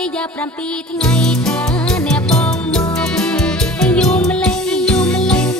ន្យា7ថ្ងៃថាអ្នកបងមកយូរម្លេះ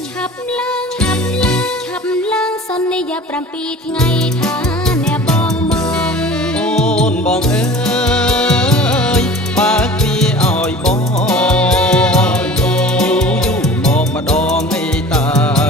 ឆាប់ឡើងសន្យា7ថ្ងៃថាអ្នកបងមកអូនបងអើយបើកវាឲ្យបងយូរមកម្ដងអីតា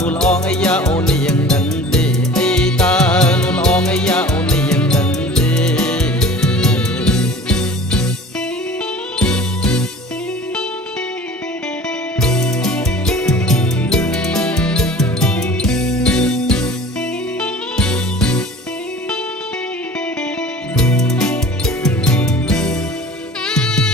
នួលអងអីយ៉ាអូននាងដឹងទេអីតានួលអងអីយ៉ាអូននាងដឹងទេស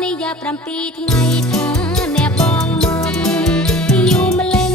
ន្យា7ថ្ងៃថាអ្នកបងមកយូរម្លេះ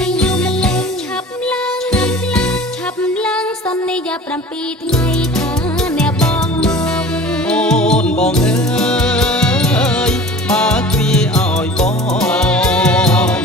ឆាប់ឡើងសន្យា7ថ្ងៃថាអ្នកបងមកអូនបងអើយបើកវាឲ្យបង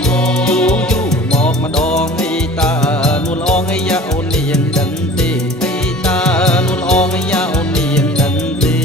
យូរមកម្ដងអីតានួលអងអីយ៉ាអូននាងដឹងទេអីតានួលអងអីយ៉ាអូននាងដឹងទេ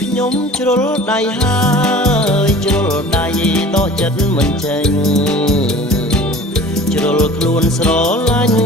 ខ្ញុំជ្រុលដៃហើយជ្រុលដៃដកចិត្តមិនចេញជ្រុលខ្លួនស្រឡាញ់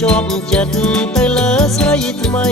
ជាប់ចិត្តទៅលើស្រីថ្មី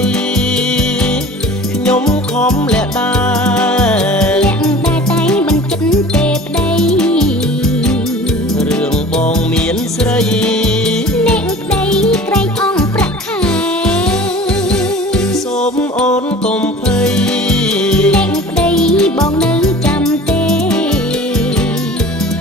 ខ្ញុំខំលាក់ដែរតែមិនគិតទេប្តីរឿងបងមានស្រីអ្នកប្តីក្រែងអងប្រាក់ខែសូមអូនកុំភ័យអ្នកប្តីបងនៅចាំទេ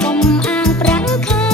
កុំអាងប្រាក់ខែ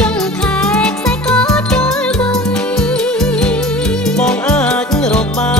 ចង់ខែខ្សែក៏ចូលវងបងអាចរកបា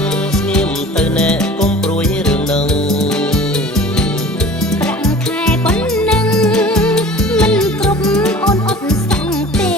នស្ងៀមទៅអ្នកកុំព្រួយរឿងនឹងប្រាក់ខែប៉ុណ្ណឹងមិនគ្រប់អូនអត់សឹងទេ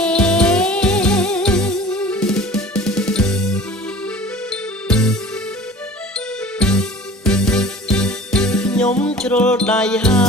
ខ្ញុំជ្រុលដៃហើ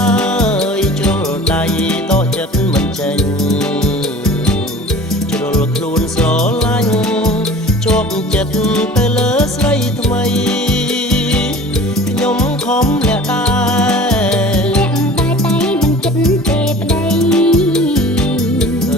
យជ្រុលដៃតកចិត្តមិនចេញជ្រុលខ្លួនស្រឡាញ់ជាប់ចិត្តទៅលើស្រីថ្មីខ្ញុំខំលាក់ដែរតែមិនគិតទេប្តី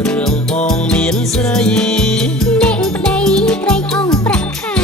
រឿងបងមានស្រីអ្នកប្តីក្រែងអងប្រាក់ខែ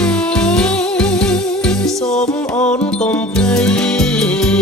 សូមអូនកុំភ័យ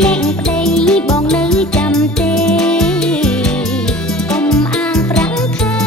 អ្នកប្តីបងនៅចាំទេកុំអាងប្រាក់ខែ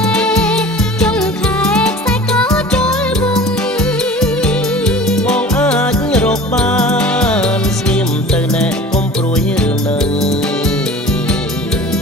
ចង់ខែខ្សែក៏ចូលវងបងអាចរកបានស្ងៀមទៅអ្នកកុំព្រួយរឿងនឹង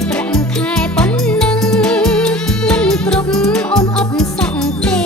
ប្រាក់ខែប៉ុណ្ណឹងមិនគ្រប់អូនអត់សឹងទេ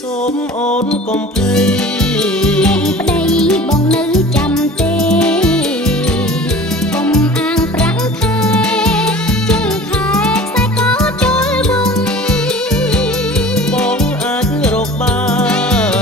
សូមអូនកុំភ័យអ្នកប្តីបងនៅចាំទេកុំអាងប្រាក់ខែចង់ខែខ្សែក៏ចូលវងបងអាចរកបា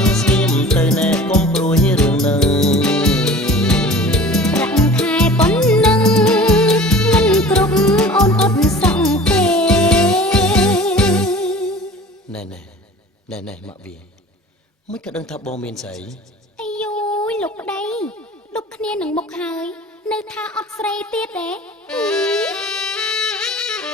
នស្ងៀមទៅអ្នកកុំព្រួយរឿងនឹងប្រាក់ខែប៉ុណ្ណឹងមិនគ្រប់អូនអត់សឹងទេណែមកវាមិនក៏ដឹងថាបងមានស្រីអាយូយលោកប្តីដូចគ្នានឹងមុខហើយនៅថាអត់ស្រីទៀតទេ